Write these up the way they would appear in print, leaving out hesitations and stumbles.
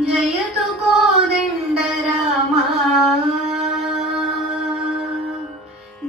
जयतु कोदण्डराम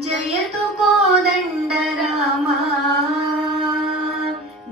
जयतु कोदण्डराम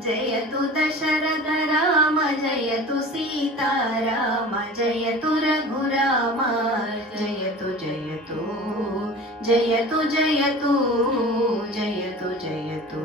जयतु दशरथ राम जयतु सीताराम जयतु रघुराम जयतु जयतु जयतु जयतु जयतु जयतु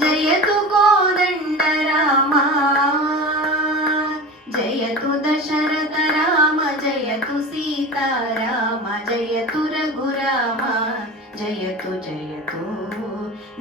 जयतु कोदण्डराम जयतु दशरथ राम जयतु सीताराम जयतु रघुराम जयतु जयतु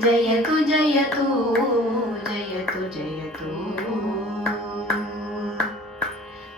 जयतु जयतु जयतु जयतु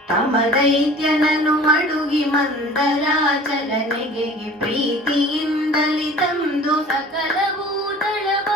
तम दैत्यननु मडुಗಿ ಮಂದರಾಚಲನೆಗೆ ಪ್ರೀತಿಯಿಂದಲಿ ತಂದು ಸಕಲ ಭೂತಳವ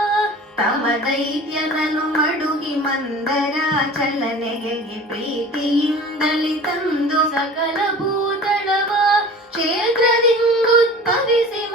ತಮ ದೈತ್ಯನನು ಮಡುಗಿ ಮಂದರಾಚಲನೆಗೆ ಪ್ರೀತಿಯಿಂದಲಿ ತಂದು ಸಕಲ ಭೂತಳವ ಕ್ಷೇತ್ರದಿಂದುದ್ಭವಿಸಿ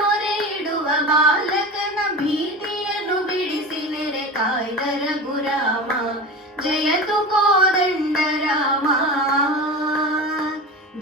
ಮೊರೆ ಇಡುವ ಬಾಲಕನ ಭೀತಿಯನ್ನು ಬಿಡಿಸಿ ನೆರೆ ಕಾಯ್ದ ರಘುರಾಮ ಜಯತು ಕೋದಂಡರಾಮ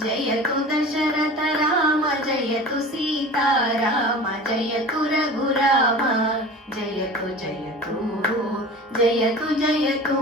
जयतु दशरथ राम जयतु सीताराम जयतु रघुराम जयतु जयतु जयतु जयतु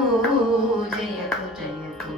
जयतु जयतु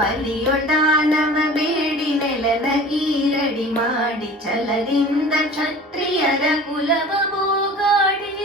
ಬಲಿಯೊಡಾನವ ಬೇಡಿ ನೆಲನ ಈರಡಿ ಮಾಡಿ ಛಲದಿಂದ ಕ್ಷತ್ರಿಯರ ಕುಲವ ಬೋಗಾಡಿ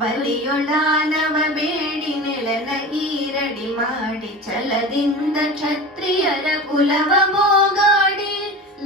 ಬಲಿಯೊಡಾನವ ಬೇಡಿ ನೆಲನ ಈರಡಿ ಮಾಡಿ ಛಲದಿಂದ ಕ್ಷತ್ರಿಯರ ಕುಲವ ಬೋಗಾಡಿ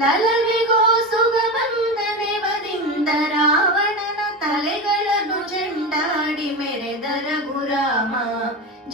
ಲಲವಿಗೋ ಸುಗ ಬಂದ ನೆವದಿಂದ ರಾವಣನ ತಲೆಗಳನ್ನು ಚೆಂಡಾಡಿ ಮೆರೆದ ರಘುರಾಮ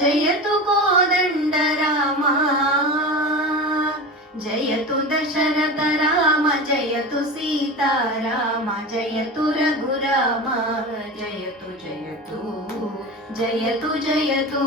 ಜಯತು ಕೋದಂಡರಾಮ जयतु दशरथ राम जयतु सीताराम जयतु रघुराम जयतु जयतु जयतु जयतु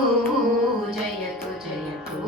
जयतु जयतु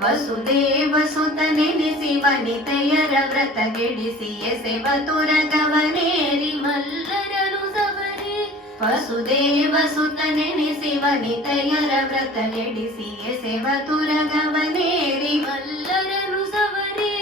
वसुदेव सुतनेनिಸಿ ವನಿತೆಯರ ವ್ರತ ಗೆಡಿಸಿ ಎಸೆವ ತುರಗವನೇರಿ ಮಲ್ಲರರು ಸವರಿ ವಸುದೇವ ಸುತನೆನಿಸಿ ವನಿತೆಯರ ವ್ರತ ಗೆಡಿಸಿ ಎಸೆವ ತುರಗವನೇರಿ ಮಲ್ಲರರು ಸವರಿ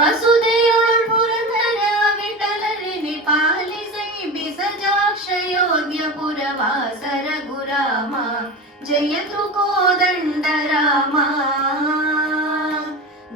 ವಸುದೆಯೋಳ್ ಪುರಂದರ ವಿಠಲರಿನಿ ಪಾಲಿಸೈ ಬಿಸಜಾಕ್ಷಯೋಗ್ಯ ಪುರವಾಸ ರಘುರಾಮ ಜಯತು ಕೋದಂಡರಾಮ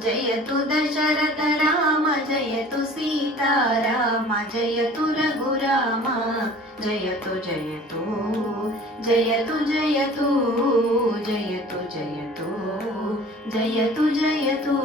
जयतु दशरथ राम जयतु सीताराम जयतु रघुराम जयतु जयतु जयतु जयतु जयतु जयतु जयतु जयतु